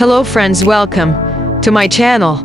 Hello friends, welcome to my channel.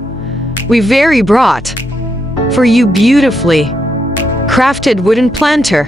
We very brought for you beautifully crafted wooden planter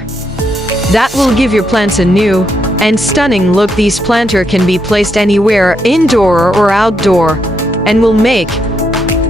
that will give your plants a new and stunning look. These planter can be placed anywhere, indoor or outdoor, and will make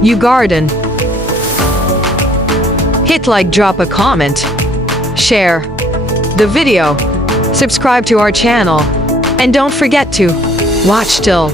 you garden. Hit like, drop a comment, share the video, subscribe to our channel, and don't forget to watch till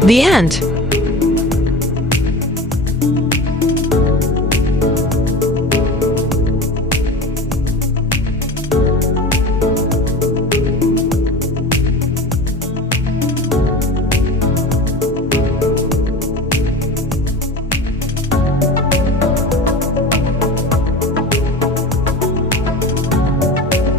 the end.